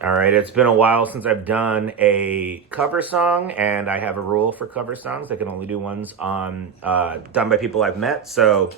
All right, it's been a while since I've done a cover song, and I have a rule for cover songs. I can only do ones on done by people I've met. So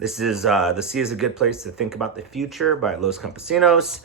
this is "The Sea is a Good Place to Think About the Future" by Los Campesinos.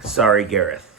Sorry, Gareth.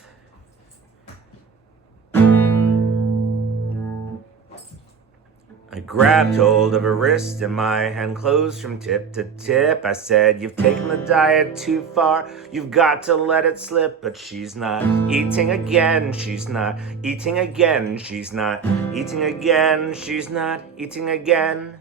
I grabbed hold of her wrist and my hand closed from tip to tip. I said, "You've taken the diet too far. You've got to let it slip." But she's not eating again. She's not eating again. She's not eating again. She's not eating again.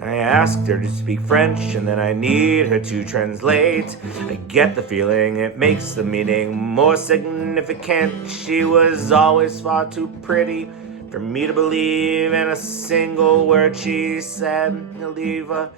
I asked her to speak French, and then I need her to translate. I get the feeling it makes the meaning more significant. She was always far too pretty for me to believe in a single word she said. Believe a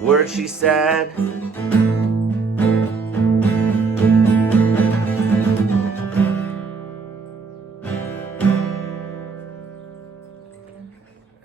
word she said.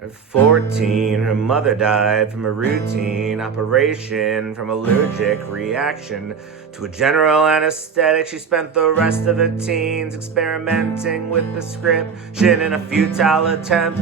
At 14, her mother died from a routine operation from allergic reaction to a general anesthetic. She spent the rest of her teens experimenting with prescription in a futile attempt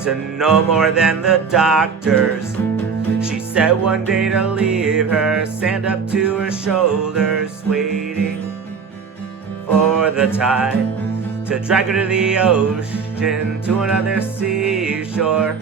to know more than the doctors. She said one day to leave her, stand up to her shoulders, waiting for the tide to drag her to the ocean, to another seashore.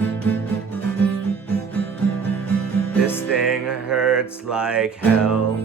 This thing hurts like hell.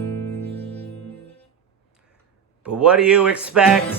But what do you expect?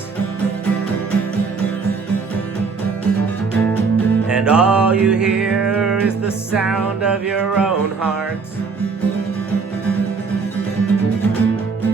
And all you hear is the sound of your own heart.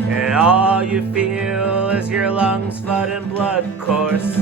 And all you feel is your lungs flood and blood course.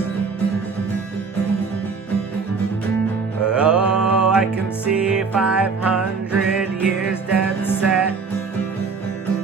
Oh, I can see 500 years dead set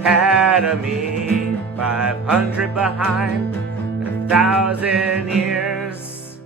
ahead of me, 500 behind, 1,000 years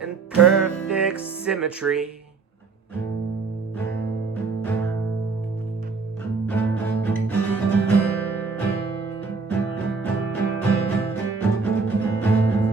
in perfect symmetry.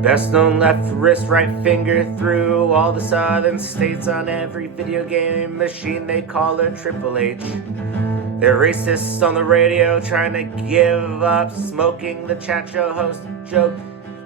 Best known left wrist, right finger through all the southern states. On every video game machine they call her Triple H. They're racists on the radio trying to give up smoking. The chat show host joke,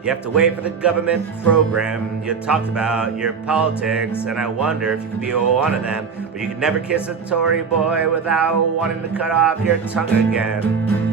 you have to wait for the government program. You talked about your politics, and I wonder if you could be one of them. But you could never kiss a Tory boy without wanting to cut off your tongue again.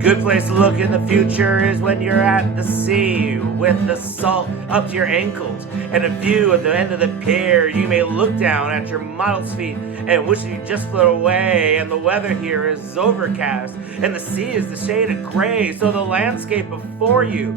Good place to look in the future is when you're at the sea with the salt up to your ankles and a view at the end of the pier. You may look down at your model's feet and wish you just float away. And the weather here is overcast and the sea is the shade of gray. So the landscape before you,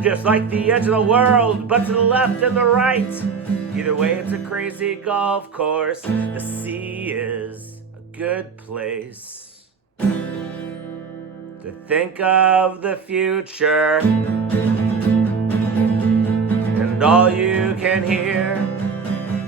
just like the edge of the world, but to the left and the right. Either way, it's a crazy golf course. The sea is a good place to think of the future, and all you can hear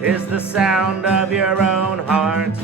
is the sound of your own heart,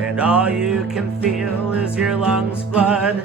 and all you can feel is your lungs flood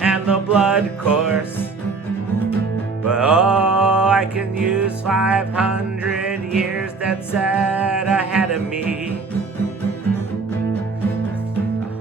and the blood course. But oh, I can use 500 years dead set ahead of me,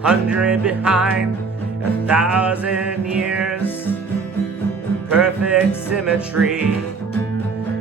100 behind, 1,000 years in perfect symmetry,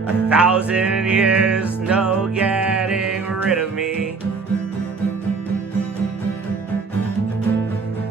1,000 years no getting rid of me,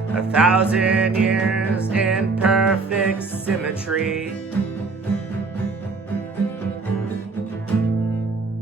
1,000 years in perfect symmetry,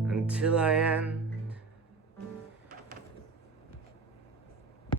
until I end.